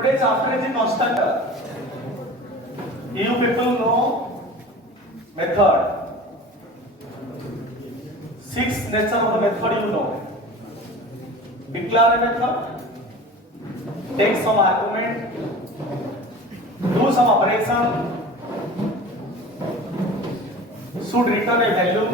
Today's chapter is a constructor. You people know method. 6 nature of the method you know. Declare a method, take some argument, do some operation, should return a value.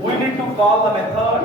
We need to call the method,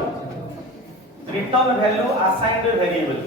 return value assigned to a variable.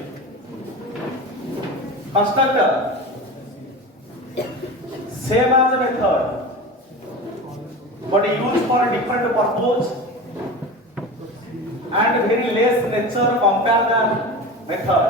Constructor, same as a method, but used for a different purpose and very less nature compared than method.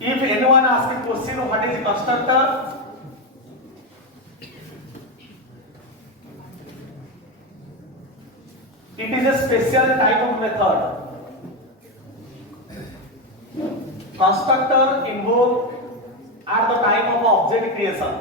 If anyone asks a question, what is a constructor? It is a special type of method. Constructor invoked at the time of object creation.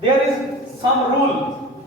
There is some rule.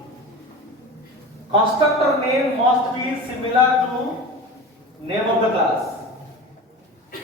Constructor name must be similar to name of the class.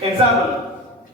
Example.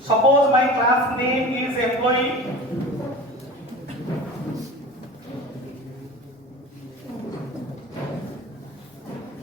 Suppose my class name is employee.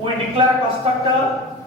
We declare constructor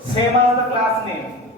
same as the class name.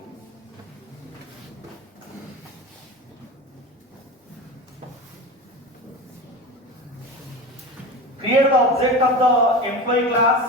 Create the object of the employee class.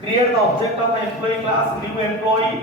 Create the object of the employee class, new employee.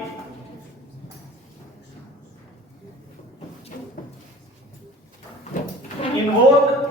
Invoke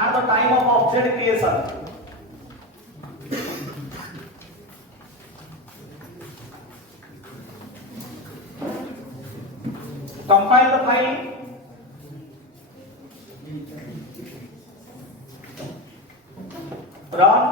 at the time of object creation. Compile the file. Run.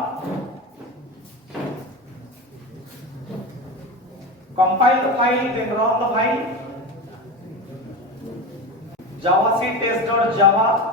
Compile the file, then run the file. Java test.java.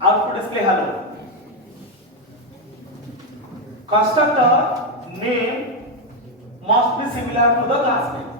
Output display hello. Constructor name must be similar to the class name.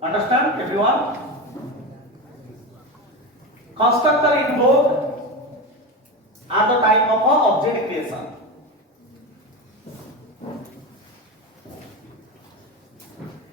Understand, everyone? Constructor invoked at the time of object creation.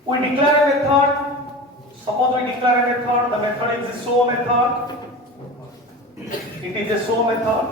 We declare a method. Suppose we declare a method. The method is a show method. It is a show method.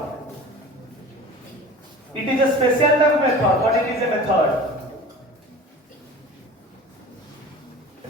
It is a special type method, but it is a method.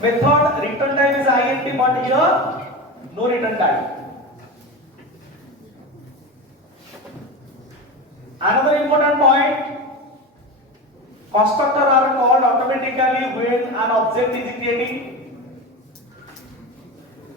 Method return type is int, but here no return type. Another important point, constructors are called automatically when an object is creating.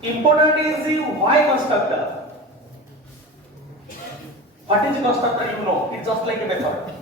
Important is the why constructor. What is a constructor? You know, it's just like a method.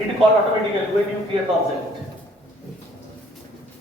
It is called automatically when you create the object.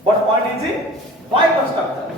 What point is it? Why constructor?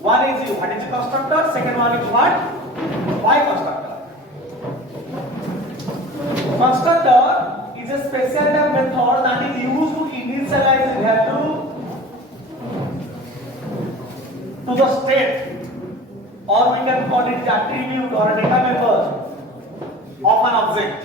One is what is a constructor, second one is what? Why constructor? Constructor is a special type method that is used to initialize value to the state, or we can call it the attribute or a data member of an object.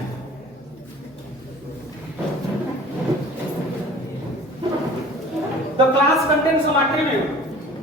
The class contains some attribute.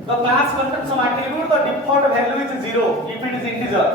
The class contains some attribute. The default value is 0 if it is integer.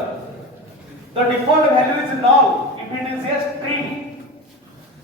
The default value is null if it is a string.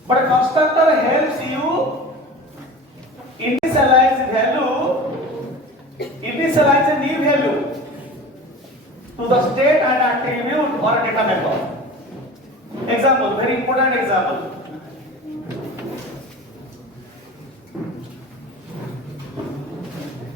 But a constructor helps you initialize a new value to the state and attribute or a data member. Example, very important example.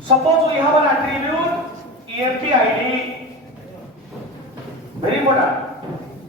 Suppose we have an attribute EMP ID. Very important.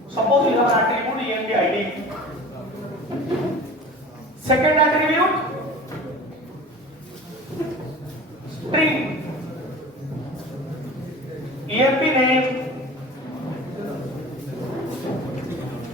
Suppose we have an attribute EMP ID. Second attribute EMP name,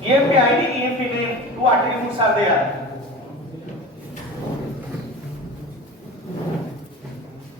EMP ID, EMP name, two attributes are there.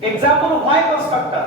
Example of why constructor.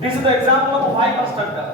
This is the example of why constructor.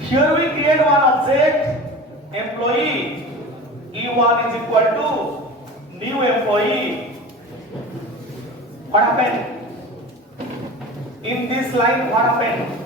Here we create one object, employee. E1 is equal to new employee. What happened? In this line, what happened?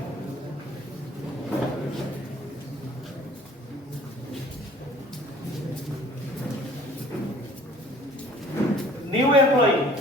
New employee.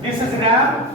This is RAM.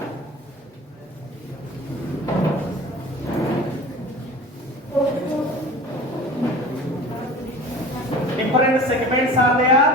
Different segments are there.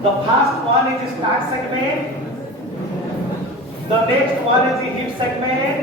The first one is start segment. The next one is the heap segment.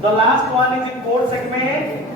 The last one is the core segment.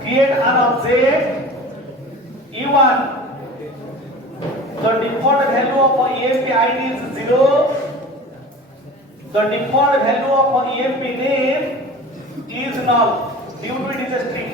Create an object E1. The default value of EMP ID is 0. The default value of EMP name is null. Due to it is a string.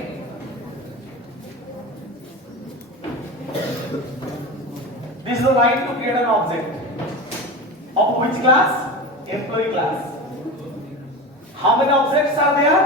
This is the line to create an object. Of which class? Employee class. How many objects are there?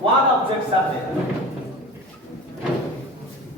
One objects are there.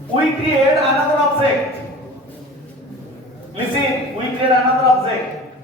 We create another object. Listen, we create another object.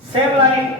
Same line.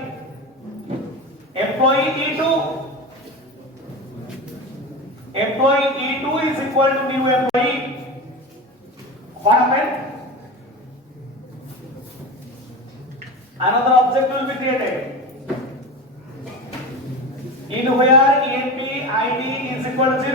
Employee E2. Employee E2 is equal to new employee. What happened? Another object will be created. In where EMP ID is equal to 0.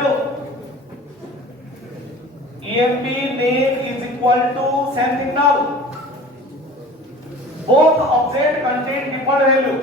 EMP name is equal to same thing now. Both object contain default value.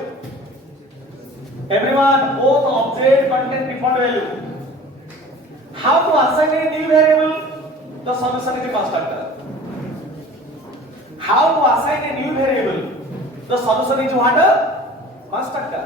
Everyone, both object contain default value. How to assign a new variable? The solution is a constructor. How to assign a new variable? The solution is what? A constructor.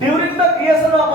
During the creation of an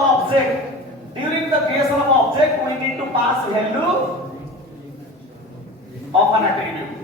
object, we need to pass value of an attribute.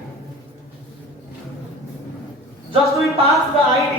Just we pass the ID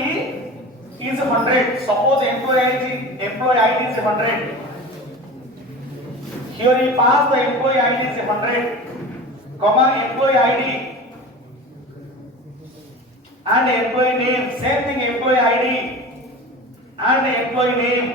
is 100. Suppose employee ID is 100. Here we pass the employee ID is 100, comma employee ID and employee name. Same thing, employee ID and employee name.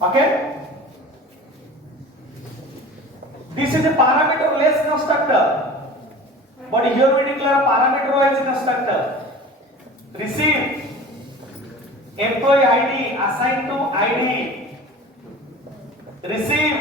Okay? This is a parameter-less constructor. But here we declare a parameter-wise constructor. Receive employee ID assigned to ID. Receive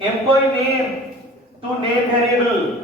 employee name to name variable.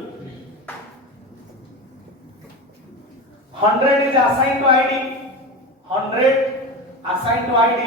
100 is assigned to ID. 100 assigned to ID.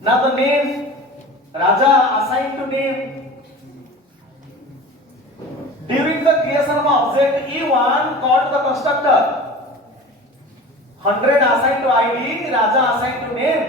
Now the name Raja assigned to name. During the creation of object E1 called the constructor. 100 assigned to ID, Raja assigned to name.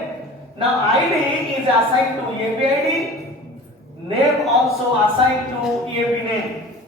Now ID is assigned to EMP ID, name also assigned to EMP name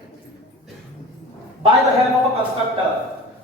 by the help of a constructor.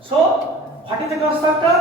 So what is a constructor?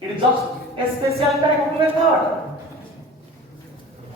It is just a special type of method.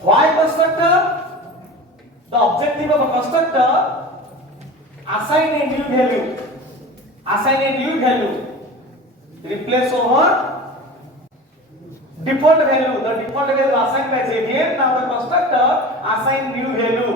Why constructor? The objective of a constructor, assign a new value. Replace over default value. The default value assigned by Xavier. Now the constructor assign new value.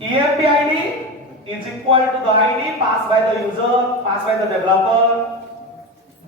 EMP ID is equal to the ID passed by the user, passed by the developer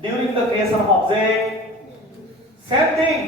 during the creation of object. Same thing.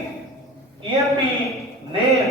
EMP name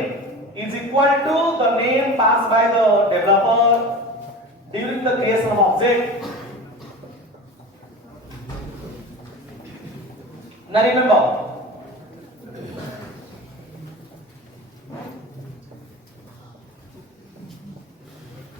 is equal to the name passed by the developer during the creation of object. Now remember,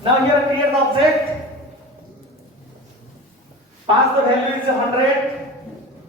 now here create the object, pass the value is 100,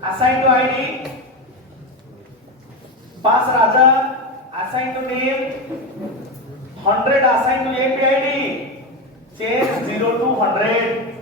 assign to ID, pass Raja, assign to name, 100 assign to APID, change 0 to 100,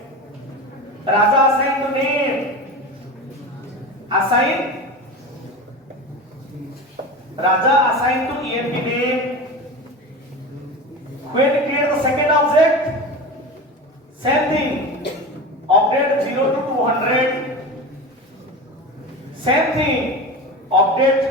Raja assign to name, assign Raja assign to EMP name. When create the second object, same thing, update 0 to 200, same thing, update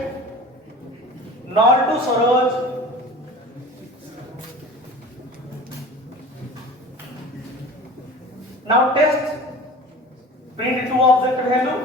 null to Saroj, now test, print two object value,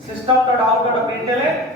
system.out.println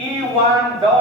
e1.empid,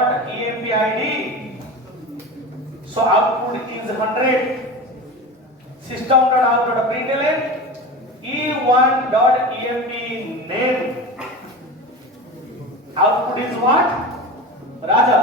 so output is 100, system.out.println e1.emp name, output is what? Raja.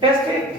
Test it.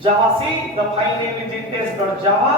Java C, the file name is intest.java.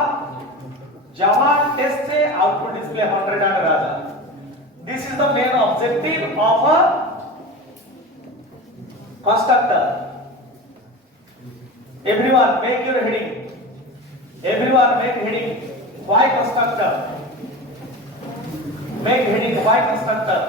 Java test output display 100 and Raja. This is the main objective of a constructor. Everyone make your heading. Everyone make heading. Why constructor? Make heading. Why constructor?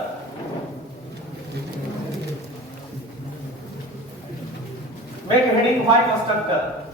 Make heading. Why constructor?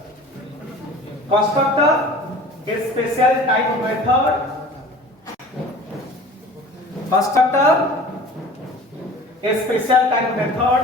Constructor is special type of method. Constructor is special type of method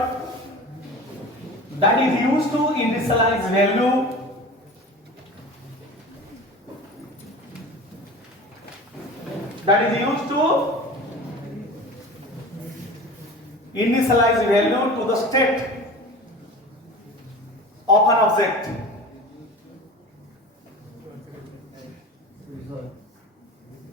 that is used to initialize value, that is used to initialize value to the state of an object.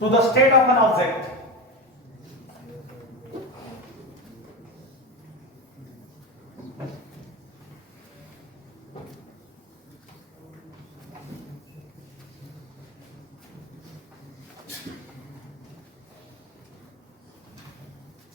To the state of an object.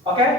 Okay?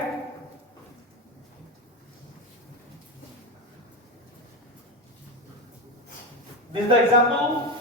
This is the example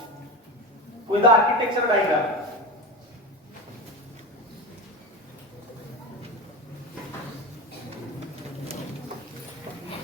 with the architecture diagram.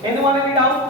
Anyone any doubt?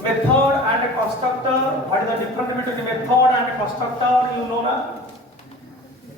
Method and a constructor. What is the difference between method and a constructor? You know na?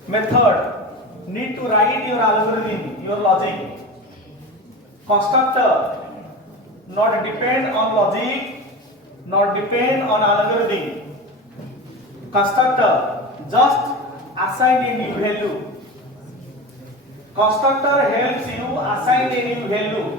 Method need to write your algorithm, your logic. Constructor not depend on logic, not depend on algorithm. Constructor just assign a new value. Constructor helps you assign a new value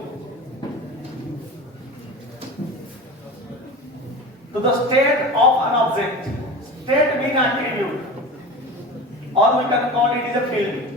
to the state of an object. State means attribute, or we can call it as a field.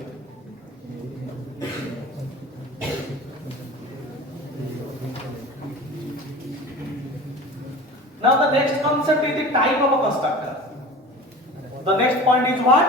Now the next concept is the type of a constructor. The next point is what?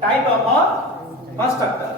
Type of a constructor.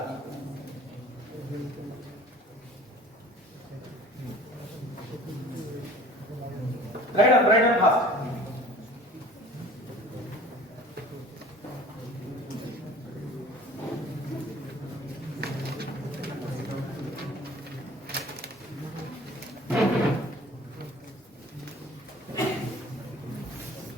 Write on fast.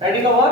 Writing over.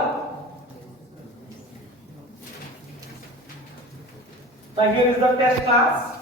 So here is the test class.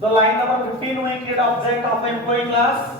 The line number 15 we create object of employee class.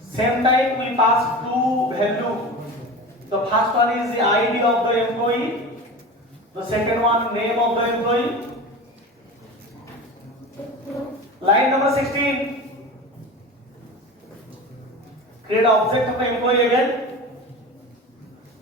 Same time we pass two value. The first one is the ID of the employee. The second one name of the employee. Line number 16. create object of employee again,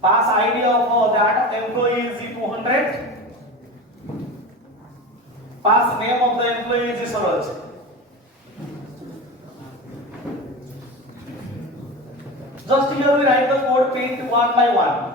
pass ID of that employee is 200, pass name of the employee is Saroj. Just here we write the code print one by one.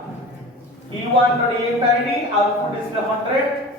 E1.emp output display 100,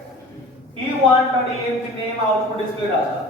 E1.emp name output display data.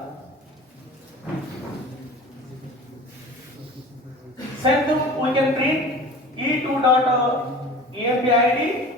Same thing we can print E2.emp ID,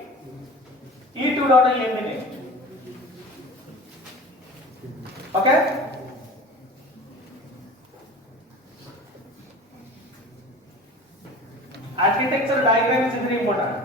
E2.emp name. Okay? Architecture diagram is very important.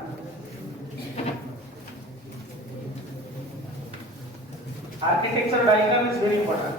Architecture diagram is very important.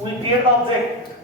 We create the object.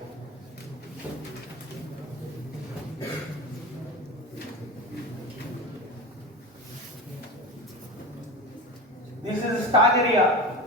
This is stack area.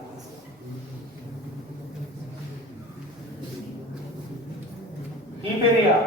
Heap area.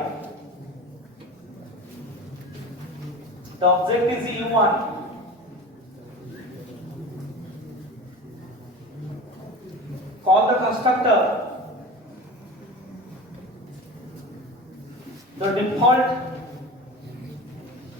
The object is E1. Call the constructor. The default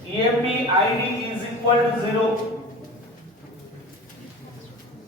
EMP ID is equal to 0.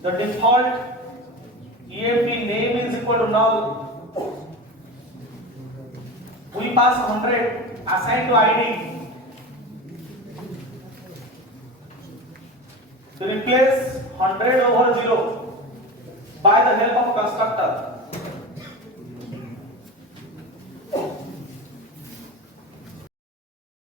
The default EMP name is equal to null. We pass 100 assigned to ID to replace 100 over 0 by the help of constructor.